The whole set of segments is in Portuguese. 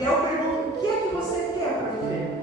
E eu pergunto, o que é que você quer para viver?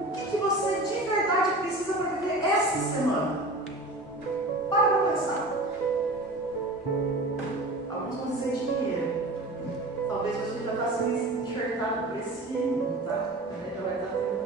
O que você de verdade precisa para viver essa semana? Para pensar. Alguns vão dizer dinheiro. Talvez você já está sendo enxertado por esse mundo, tá? Já vai estar tendo.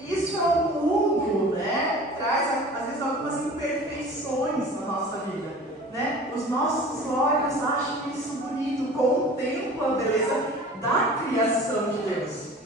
Isso é um mundo, né? Traz, às vezes, algumas imperfeições na nossa vida, né? Os nossos olhos acham isso bonito, contemplam a beleza da criação de Deus.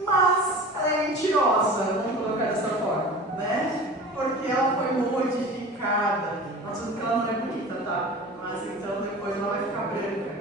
Mas ela é mentirosa, vamos colocar dessa forma, né? Porque ela foi modificada. Nós vimos que ela não é bonita, tá? Mas então depois ela vai ficar branca.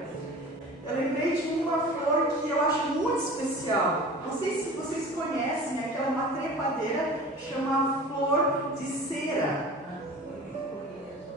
Eu lembrei de uma flor que eu acho muito especial. Não sei se vocês conhecem, aquela uma trepadeira, chama flor de cera.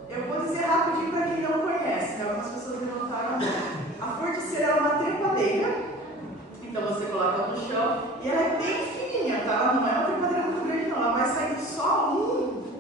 Eu vou dizer rapidinho para quem não conhece, né? Algumas pessoas levantaram a mão. A flor de cera é uma trepadeira, então você coloca ela no chão e ela é bem fininha, tá? Ela não é uma trepadeira muito grande, não. Ela vai sair só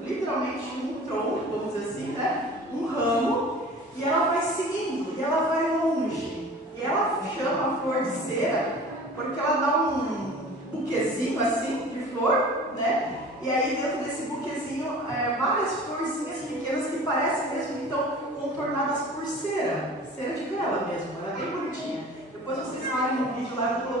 literalmente um tronco, vamos dizer assim, né? Um ramo, e ela vai seguindo, e ela vai longe. E ela chama a flor de cera porque ela dá um buquezinho assim de flor, né? E aí dentro desse buquezinho várias florzinhas pequenas que parecem mesmo que estão contornadas por cera de vela mesmo, ela é bem bonitinha. Depois vocês olhem no vídeo lá, eu vou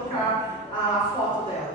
colocar a foto dela.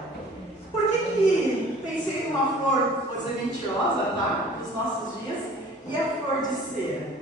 Por que pensei em uma flor, vou dizer mentirosa, tá? Dos nossos dias, e a flor de cera?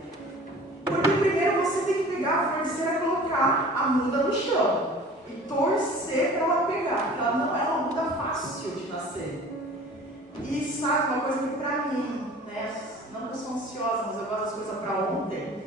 Porque primeiro você tem que pegar a flor de cera e colocar a muda no chão e torcer para ela pegar, porque ela não é uma muda fácil de nascer. E sabe uma coisa que para mim, né, não que eu sou ansiosa, mas eu gosto das coisas para ontem,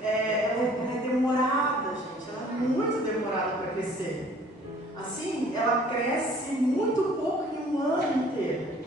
ela é demorada, gente, ela é muito demorada para crescer. Assim, ela cresce muito pouco em um ano inteiro.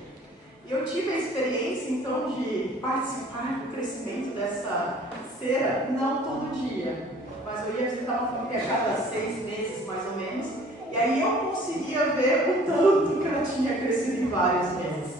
E eu tive a experiência, então, de participar do crescimento dessa cera, não todo dia, mas eu ia visitar uma família a cada 6 meses, mais ou menos, e aí eu conseguia ver o tanto que ela tinha crescido em vários meses.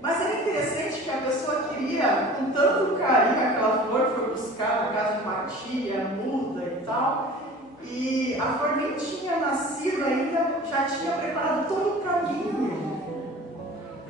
Mas era interessante que a pessoa queria, com tanto carinho, aquela flor que foi buscar na casa de uma tia, muda e tal, e a flor nem tinha nascido ainda, já tinha preparado todo o caminho,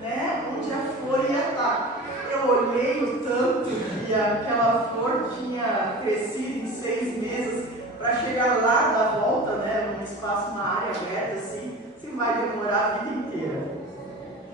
né, onde a flor ia estar. Eu olhei o tanto que aquela flor tinha crescido em 6 meses para chegar lá da volta, né, num espaço, na área aberta, assim, se vai demorar a vida inteira.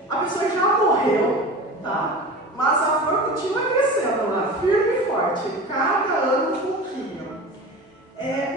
A pessoa já morreu, tá? Mas a flor continua crescendo lá, firme e forte, cada ano um pouquinho.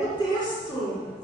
O texto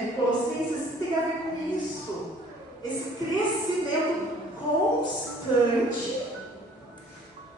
de Colossenses tem a ver com isso, esse crescimento constante,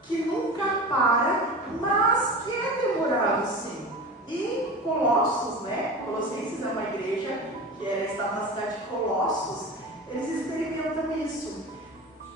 que nunca para, mas que é demorado sim. E Colossos, né? Colossenses é uma igreja que está na cidade de Colossos, eles experimentam isso.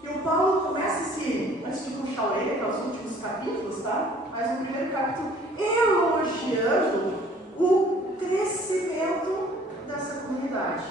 E o Paulo começa antes de puxar a orelha, que é os últimos capítulos, tá? Mas no primeiro capítulo, elogiando o crescimento dessa comunidade.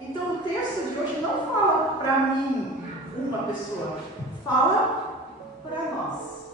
Então o texto de hoje não fala para mim, uma pessoa, fala para nós.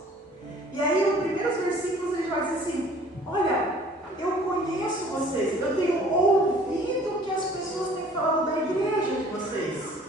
E aí, nos primeiros versículos, ele vai dizer assim: olha, eu conheço vocês, eu tenho ouvido o que as pessoas têm falado da igreja de vocês.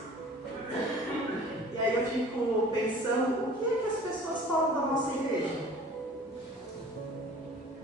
E aí eu fico pensando, o que é que as pessoas falam da nossa igreja?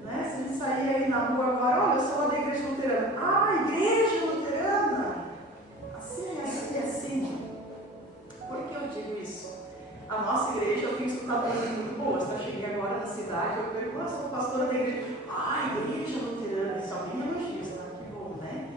Né? Se ele sair aí na rua agora, olha, eu sou lá da igreja luterana. Ah, igreja luterana! Assim, assim, assim. Por que eu digo isso? A nossa igreja, eu tenho escutado coisas muito boas, tá? Cheguei agora na cidade, eu pergunto, eu sou pastora da igreja. Ah, igreja luterana, isso é alguém elogista, que bom, né?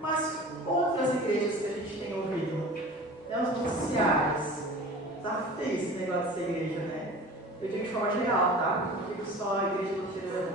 Mas outras igrejas que a gente tem ouvido, né? Os noticiários, tá feio esse negócio de ser igreja, né? Eu digo de forma geral, tá? Não digo só a igreja luterana,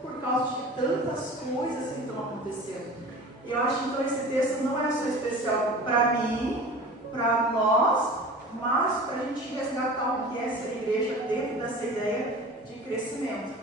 por causa de tantas coisas que estão acontecendo. E eu acho que então esse texto não é só especial para mim, para nós, mas para a gente resgatar o que é ser igreja dentro dessa ideia de crescimento.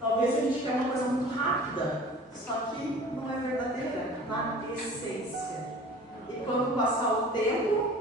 Talvez a gente quer uma coisa muito rápida, só que não é verdadeira na essência. E quando passar o tempo,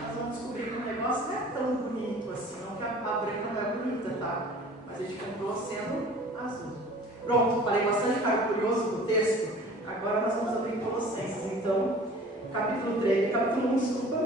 nós vamos descobrir que o negócio não é tão bonito assim, não que a branca não é bonita, tá? Mas a gente comprou sendo azul. Pronto, falei bastante, cara curioso do texto. Agora nós vamos abrir Colossenses, então, capítulo 1, desculpa,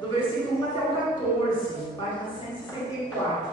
do versículo 1 até o 14, página 164.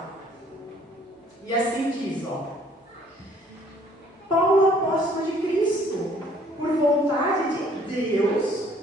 E assim diz, ó. Paulo, apóstolo de Cristo, por vontade de Deus,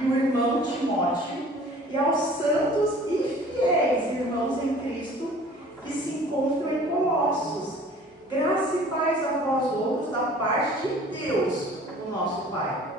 e o irmão Timóteo, e aos santos e fiéis irmãos em Cristo, que se encontram em Colossos, graça e paz a vós outros da parte de Deus, o nosso Pai.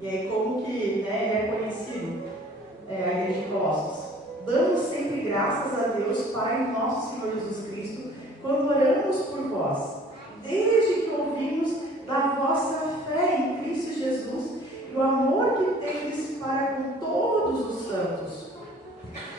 E aí, como que ele é conhecido, a igreja de Colossos? Damos sempre graças a Deus, Pai, nosso Senhor Jesus Cristo, quando oramos por vós, desde que ouvimos da vossa fé em Cristo Jesus e o amor que tendes para com todos os santos,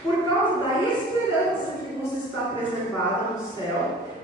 por causa da esperança que vos está preservada no céu,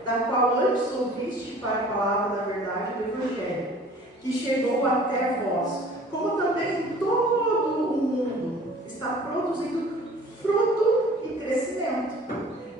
da qual antes ouviste para a palavra da verdade do Evangelho, que chegou até vós, como também todo o mundo está produzindo fruto e crescimento.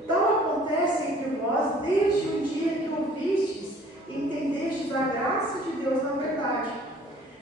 Tal acontece entre vós desde o dia que ouvistes e entendestes a graça de Deus na verdade,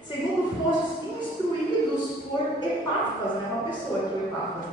segundo fostes instruídos por Epáfras, uma pessoa que é o Epáfras,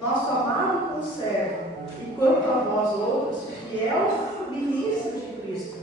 nosso amado conservo, e quanto a vós outros, fiel ministro de Cristo,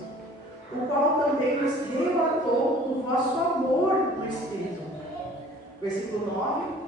o qual também nos relatou o vosso amor no Espírito. Versículo 9.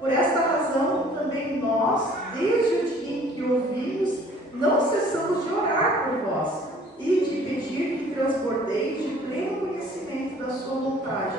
Por esta razão, também nós, desde o dia em que ouvimos, não cessamos de orar por vós e de pedir que transbordeis de pleno conhecimento da sua vontade,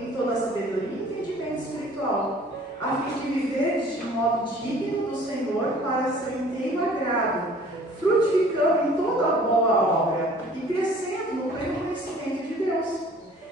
em toda a sabedoria e entendimento espiritual, a fim de viver de modo digno do Senhor para seu inteiro agrado, frutificando em toda boa obra e crescendo no pleno conhecimento de Deus,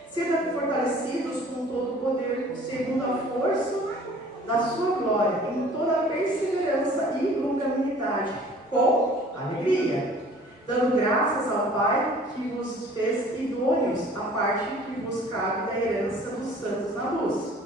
sendo fortalecidos com todo o poder, segundo a força da sua glória, em toda a perseverança e longanimidade, com alegria, dando graças ao Pai que vos fez idôneos à parte que vos cabe da herança dos santos na luz.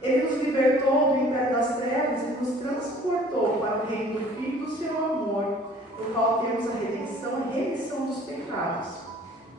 Ele nos libertou do império das trevas e nos transportou para o reino do Filho do seu amor, no qual temos a redenção e remissão dos pecados.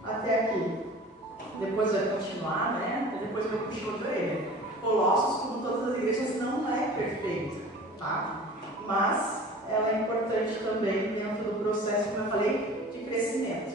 Até aqui. Depois vai continuar, Depois vai puxar a orelha. Colossos, como todas as igrejas, não é perfeito, tá? Mas ela é importante também dentro do processo, como eu falei, de crescimento.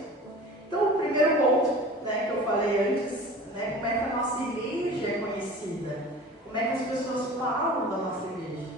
Então, o primeiro ponto, que eu falei antes, como é que a nossa igreja é conhecida? Como é que as pessoas falam da nossa igreja?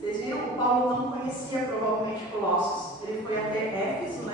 Vocês viram que o Paulo não conhecia provavelmente Colossos. Ele foi até Éfeso,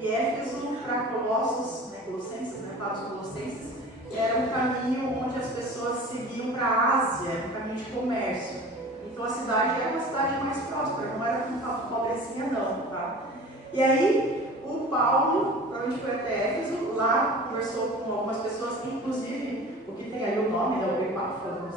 E Éfeso para Colossos, Colossenses, para os Colossenses, era um caminho onde as pessoas seguiam para a Ásia, um caminho de comércio. Então a cidade era uma cidade mais próspera, não era uma pobrecinha não, tá? E aí o Paulo, provavelmente foi até Éfeso, lá conversou com algumas pessoas, inclusive o que tem aí o nome, o Epáfras.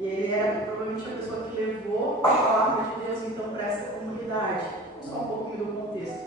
E ele era provavelmente a pessoa que levou a palavra de Deus então para essa comunidade. Só um pouquinho do contexto.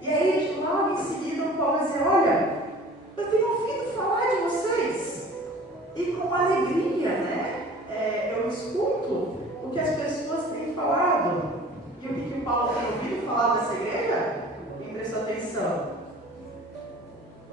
E aí, logo em seguida, o Paulo dizia: olha, eu tenho ouvido falar de vocês. E com alegria, eu escuto o que as pessoas têm falado. E o que o Paulo tem ouvido falar dessa igreja? Quem prestou atenção?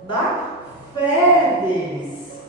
Da fé deles.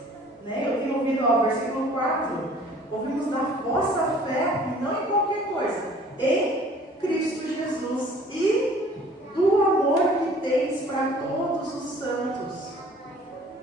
Eu tenho ouvido, versículo 4. Ouvimos da vossa fé, não em qualquer coisa, em Cristo Jesus e do amor que tens para todos os santos.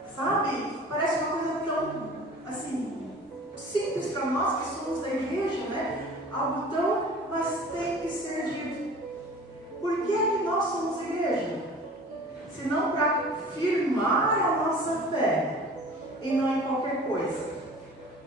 Sabe? Parece uma coisa tão, simples para nós que somos da igreja, Algo tão, mas tem que ser dito. Por que é que nós somos igreja? Senão para firmar a nossa fé e não em qualquer coisa.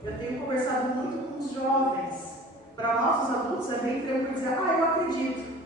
Eu tenho conversado muito com os jovens. Para nós, os adultos, é bem tranquilo dizer: eu acredito.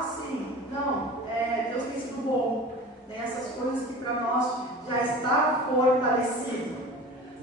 Sim, não, Deus tem sido bom. Essas coisas que para nós já está fortalecido.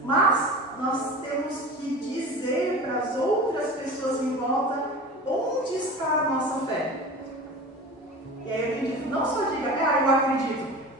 Mas nós temos que dizer para as outras pessoas em volta onde está a nossa fé. E aí eu tenho dito, não só diga: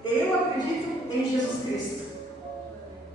eu acredito em Jesus Cristo.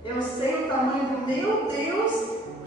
Eu sei o tamanho do meu Deus,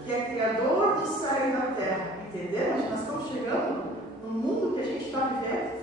que é Criador do céu e da terra. Entenderam? Nós estamos chegando no mundo que a gente está vivendo.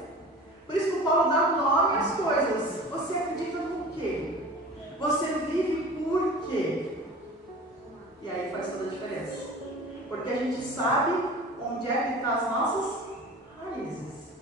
Por isso que o Paulo dá nome às coisas. Você acredita no quê? Você vive por quê? gente sabe onde é que estão as nossas raízes.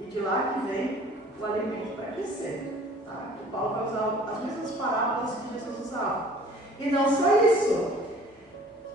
E de lá que vem o alimento para crescer. Tá? O Paulo vai usar as mesmas parábolas que Jesus usava. E não só isso,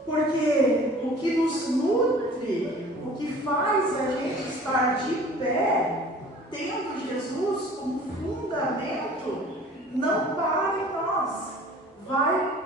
porque o que nos nutre, o que faz a gente estar de pé, tendo Jesus como fundamento, não para em nós, vai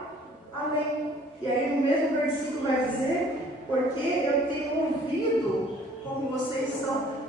além. E aí no mesmo versículo vai dizer, porque eu tenho ouvido como vocês são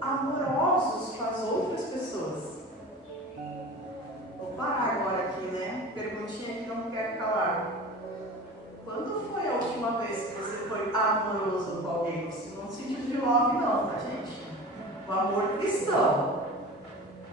amorosos com as outras pessoas. Vou parar agora aqui, né? Perguntinha que não quer calar. Quando foi a última vez que você foi amoroso com alguém? Não no sentido de love não, tá gente? O amor cristão.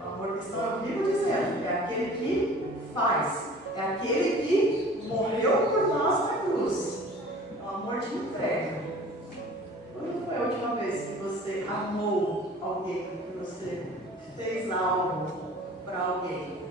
O amor cristão, eu vivo dizendo, é aquele que faz. É aquele que morreu por nós na cruz. É um amor de entrega. Quando foi a última vez que você amou alguém, que você fez algo para alguém?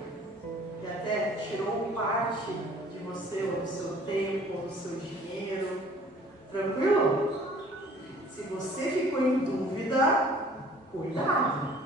E até tirou parte de você, ou do seu tempo, ou do seu dinheiro? Tranquilo? Se você ficou em dúvida, cuidado.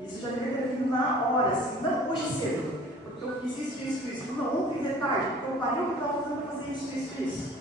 Isso já deveria ter vindo na hora, assim, não hoje cedo, porque eu fiz isso. Não, ontem de tarde, porque eu parei o que estava fazendo para fazer isso.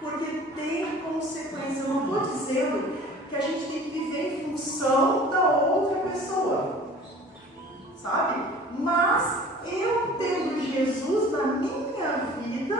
Porque tem consequência. Eu não estou dizendo que a gente tem que viver em função da outra pessoa, sabe? Mas eu tendo Jesus na minha vida,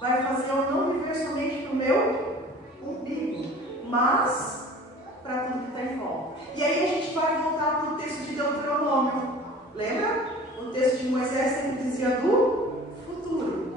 vai fazer eu não viver somente no meu umbigo, mas para tudo que está em volta. E aí a gente vai voltar para o texto de Deuteronômio. Lembra? O texto de Moisés sempre dizia do futuro,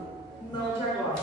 não de agora.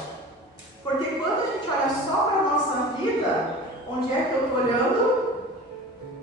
Porque quando a gente olha só para a nossa vida, onde é que eu estou olhando?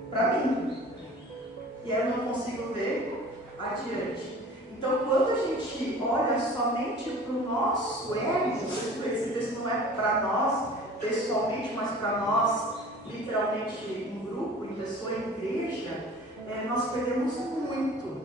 Para mim. E aí eu não consigo ver adiante. Então, quando a gente olha somente para o nosso ego, esse texto não é para nós pessoalmente, mas para nós, literalmente, em grupo, em pessoa, em igreja, nós perdemos muito.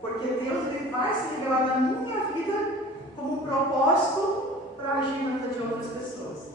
Porque Deus ele vai se revelar na minha vida como um propósito para agir na vida de outras pessoas.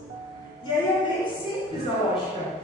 E aí é bem simples a lógica.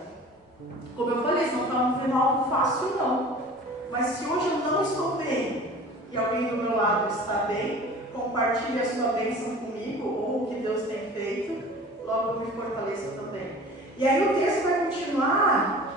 Como eu falei, isso não está vendo algo fácil não. Mas se hoje eu não estou bem, e alguém do meu lado está bem, compartilhe a sua bênção comigo, ou o que Deus tem feito, logo eu me fortaleço também. E aí o texto vai continuar,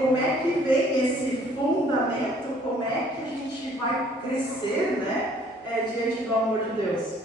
como é que vem esse fundamento, como é que a gente vai crescer, né, diante do amor de Deus.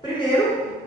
Primeiro,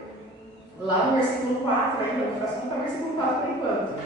lá no versículo 4, ainda, vou ficar só no versículo 4 por enquanto,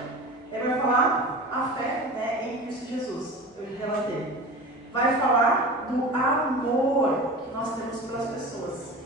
ele vai falar a fé, né, em Cristo Jesus, eu já relatei. Vai falar do amor que nós temos pelas pessoas.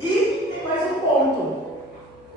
E tem mais um ponto,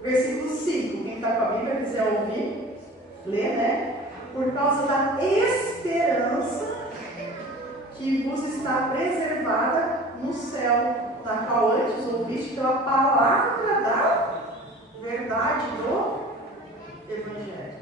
versículo 5, quem está com a Bíblia quiser ouvir, lê, né? Por causa da esperança que vos está preservada no céu, na qual antes ouviste pela palavra da verdade do Evangelho.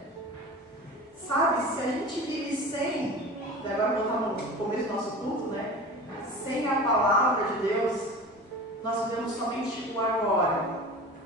Sabe, se a gente vive sem, agora vou voltar no começo do nosso culto, né? Sem a palavra de Deus, nós vivemos somente o agora.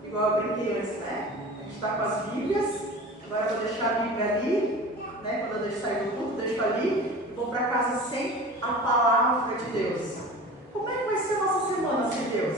Igual eu brinquei antes, né? A gente está com as Bíblias, agora eu vou deixar a Bíblia ali, né? Quando eu deixo sair do culto, deixo ali e vou para casa sem a palavra de Deus. Como é que vai ser a nossa semana sem Deus?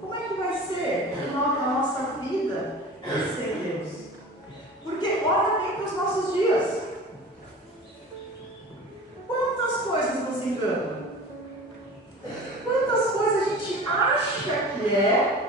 Como é que vai ser a nossa vida sem Deus? Porque olha bem para os nossos dias. Quantas coisas nos enganam? Quantas coisas a gente acha que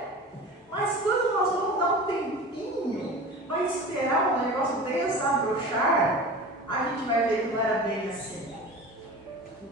mas quando nós vamos dar um tempinho, vai esperar o negócio desabrochar, a gente vai ver que não era bem assim.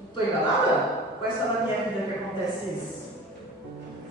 Estou enganada? Ou é só na minha vida que acontece isso?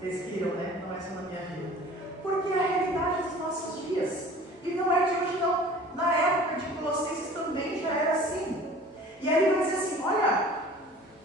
Vocês viram, né? Não é só na minha vida. Porque é a realidade dos nossos dias. E não é de hoje não. Na época de Colossenses também já era assim. E aí ele vai dizer assim, olha,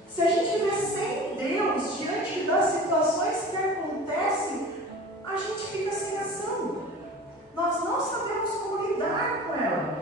se a gente viver sem Deus, diante das situações que acontecem, a gente fica sem ação. Nós não sabemos como lidar com ela.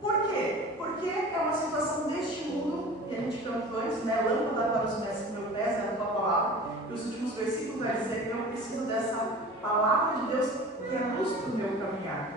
Por quê? Porque é uma situação deste mundo, que a gente cantou antes, né? Lâmpada para os meus pés, é a tua palavra. E os últimos versículos vai dizer que eu preciso dessa palavra de Deus que é a luz do meu caminhar.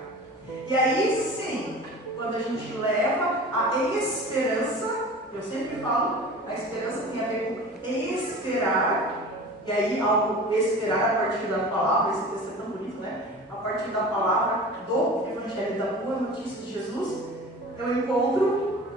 E aí sim, quando a gente leva a esperança, eu sempre falo, a esperança tem a ver com esperar, e aí ao esperar a partir da palavra, esse texto é tão bonito, né? A partir da palavra do Evangelho, da boa notícia de Jesus, eu encontro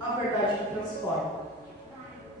a verdade que transforma.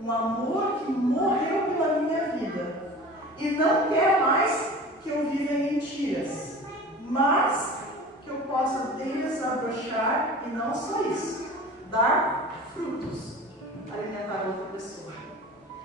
Um amor que morreu pela minha vida e não quer mais que eu viva em mentiras, mas que eu possa desabrochar, e não só isso, dar frutos, alimentar outra pessoa.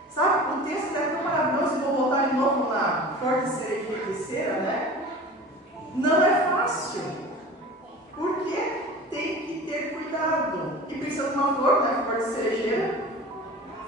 Sabe, o texto é tão maravilhoso, e vou voltar de novo na flor de cerejeira e terceira, né? Não é fácil, porque tem que ter cuidado. E pensando numa flor, né, flor de cerejeira,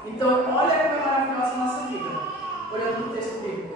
então olha como é maravilhosa a nossa vida, olhando para o texto bíblico.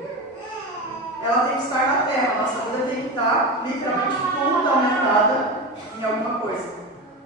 Ela tem que estar na terra, a nossa vida tem que estar literalmente fundamentada em alguma coisa.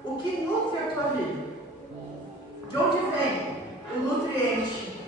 O que nutre a tua vida? De onde vem o nutriente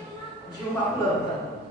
de uma planta?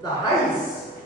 Da raiz,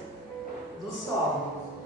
do solo,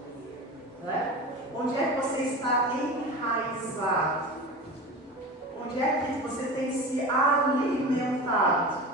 né? Onde é que você está enraizado? Onde é que você tem se alimentado?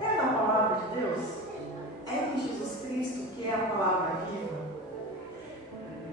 É na palavra de Deus? É em Jesus Cristo, que é a palavra viva?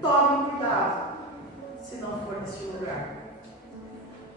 Tome cuidado, se não for neste lugar.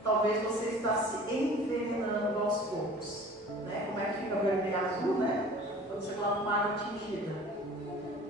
Talvez você está se envenenando aos poucos, né? Como é que fica vermelho e azul, né? Quando você coloca uma água tingida.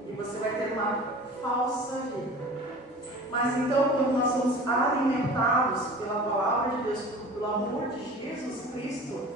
E você vai ter uma falsa vida. Mas então, quando nós somos alimentados pela palavra de Deus, pelo amor de Jesus Cristo,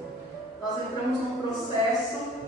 nós entramos num processo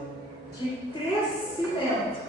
de crescimento.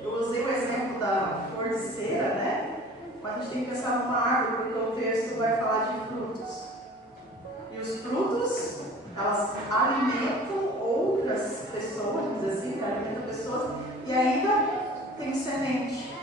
Eu usei o exemplo da flor de cera, né? Mas a gente tem que pensar numa árvore, porque o texto vai falar de frutos. E os frutos, elas alimentam outras pessoas, vamos dizer assim, alimentam pessoas, e ainda tem semente.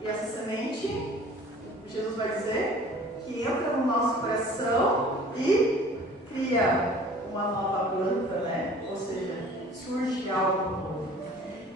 E essa semente, Jesus vai dizer, que entra no nosso coração e cria uma nova planta, né? Ou seja, surge algo novo.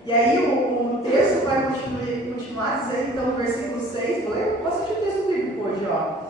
E aí o texto vai continuar dizendo, então, no versículo 6, vou ler bastante o texto bíblico hoje, ó.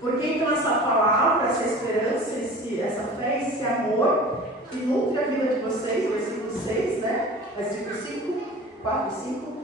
Porque então essa palavra, essa esperança, essa fé, esse amor que nutre a vida de vocês, versículo 6, né? Versículo 5, 4 e 5.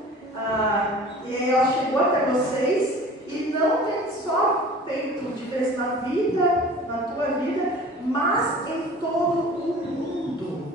E aí ela chegou até vocês e não tem só feito diferença na vida, na tua vida, mas em todo o mundo.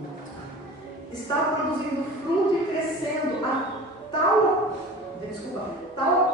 Está produzindo fruto e crescendo. Tal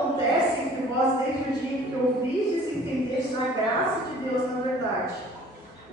acontece entre vós desde o dia em que ouvistes e entendestes a graça de Deus na verdade.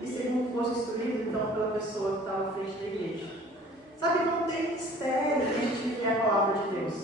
E segundo foste instruído, então, pela pessoa que estava à frente da igreja. Sabe, não tem mistério a gente viver a palavra de Deus.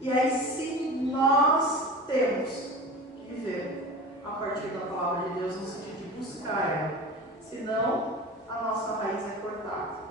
E aí sim, nós temos que viver a partir da palavra de Deus no sentido de buscar ela. Senão, a nossa raiz é cortada.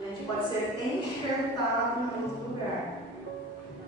E a gente pode ser enxertado em outro lugar.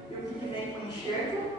E o que vem com enxerto?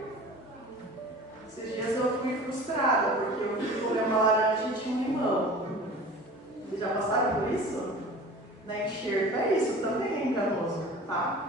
Esses dias eu fui frustrada, porque eu fui comer uma laranja e tinha um limão. Vocês já passaram por isso? Na enxerto é isso, também é enganoso, tá?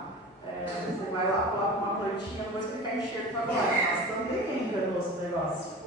Você vai lá, coloca uma plantinha, depois fica enxerto agora, mas também é enganoso o negócio.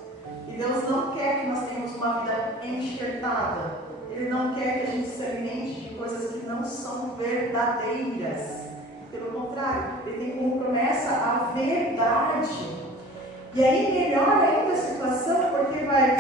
E Deus não quer que nós tenhamos uma vida enxertada. Ele não quer que a gente se alimente de coisas que não são verdadeiras. Pelo contrário, ele tem como promessa a verdade. E aí melhora ainda a situação, porque ele vai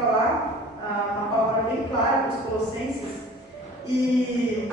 falar uma palavra bem clara para os Colossenses. E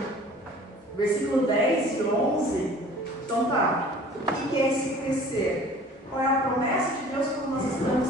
versículo 10 e 11. Então tá, o que é esse crescer? Qual é a promessa de Deus quando nós estamos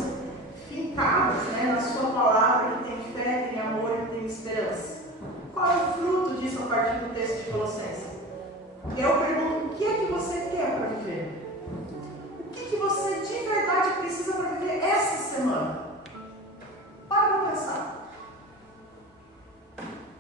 fincados, né, na sua palavra, que tem fé, tem amor e tem esperança? Qual é o fruto disso a partir do texto de Colossenses? Eu pergunto, o que é que você quer para viver? O que você de verdade precisa para viver essa semana? Para pensar.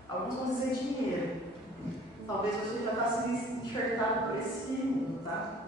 Alguns vão dizer dinheiro. Talvez você já está sendo enxertado por esse mundo, tá?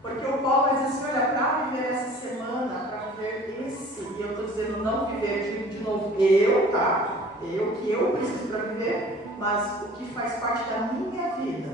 Porque o Paulo vai dizer assim, olha, para viver essa semana, para viver esse, e eu estou dizendo não viver de novo eu, tá? Que eu preciso para viver, mas o que faz parte da minha vida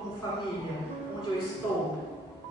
como família, onde eu estou.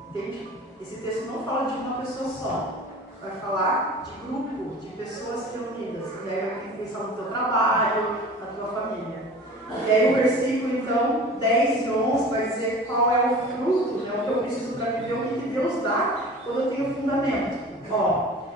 Entende? Esse texto não fala de uma pessoa só. Vai falar de grupo, de pessoas reunidas. E aí vai ter que pensar no teu trabalho, na tua família. E aí o versículo, então, 10 e 11 vai dizer qual é o fruto, né, o que eu preciso para viver, o que Deus dá quando eu tenho fundamento. Ó,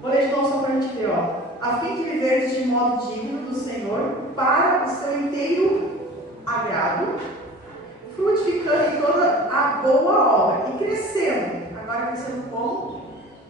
vou ler de novo só para a gente ver, ó. A fim de viveres de modo digno do Senhor, para o seu inteiro agrado, frutificando em toda a boa obra e crescendo. Agora crescendo como?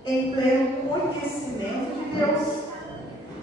Em pleno conhecimento de Deus,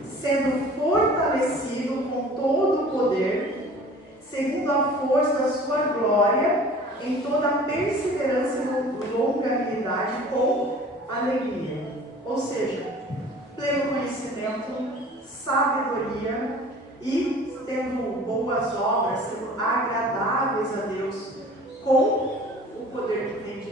sendo fortalecido com todo o poder, segundo a força da sua glória, em toda a perseverança e longanimidade com alegria. Ou seja, pleno conhecimento, sabedoria e tendo boas obras, sendo agradáveis a Deus, com o poder que vem de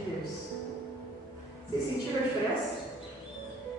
Deus. Vocês sentiram a diferença?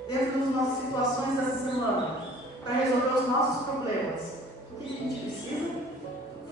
Dentro das nossas situações dessa semana, para resolver os nossos problemas, o que a gente precisa?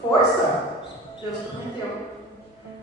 Força? Deus prometeu.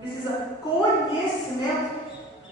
Precisa conhecimento?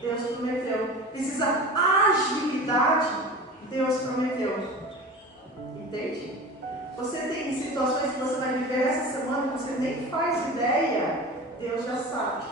Deus prometeu. Precisa agilidade? Deus prometeu. Entende? Você tem situações que você vai viver essa semana que você nem faz ideia, Deus já sabe.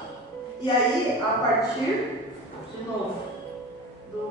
E aí, a partir, de novo,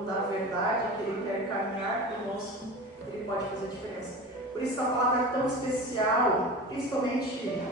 da verdade que Ele quer caminhar conosco, Ele pode fazer diferença. Por isso, essa palavra é tão especial, principalmente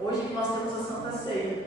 hoje que nós temos a Santa Ceia.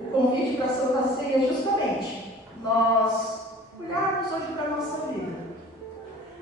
O convite para a Santa Ceia é justamente nós olharmos hoje para a nossa vida.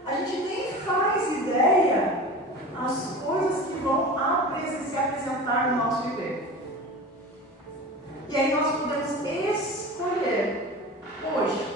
A gente nem faz ideia as coisas que vão se apresentar no nosso viver. E aí nós podemos escolher hoje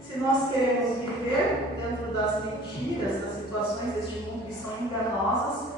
se nós queremos viver dentro das mentiras, das situações deste mundo que são enganosas,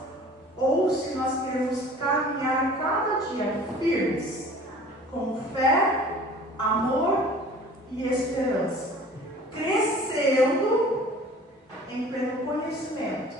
ou se nós queremos caminhar cada dia firmes, com fé, amor e esperança, crescendo em pleno conhecimento,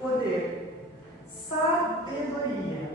poder, sabedoria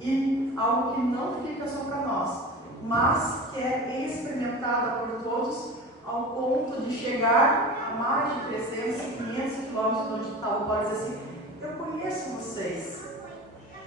e algo que não fica só para nós, mas que é experimentada por todos, ao ponto de chegar a mais de 300, 500 quilômetros onde tal pode dizer assim: eu conheço vocês,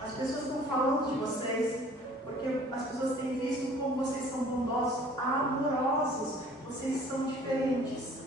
as pessoas estão falando de vocês, porque as pessoas têm visto como vocês são bondosos, amorosos, vocês são diferentes.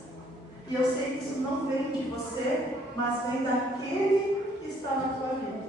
E eu sei que isso não vem de você, mas vem daquele que está na tua vida.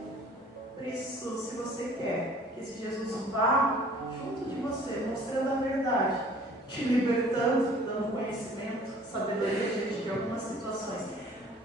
Por isso, se você quer que esse Jesus vá junto de você, mostrando a verdade, te libertando, dando conhecimento, sabedoria diante de algumas situações,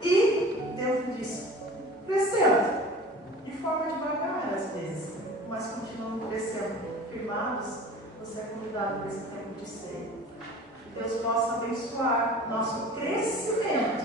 e dentro disso, crescendo, de forma devagar às vezes, mas continuando crescendo, firmados, você é convidado para esse tempo de ceia. Que Deus possa abençoar nosso crescimento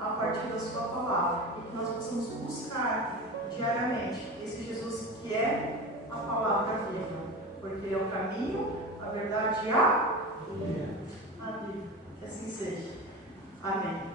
a partir da sua palavra, e que nós possamos buscar diariamente esse Jesus que é a palavra viva, porque Ele é o caminho, a verdade e a vida. Que assim seja. Amém.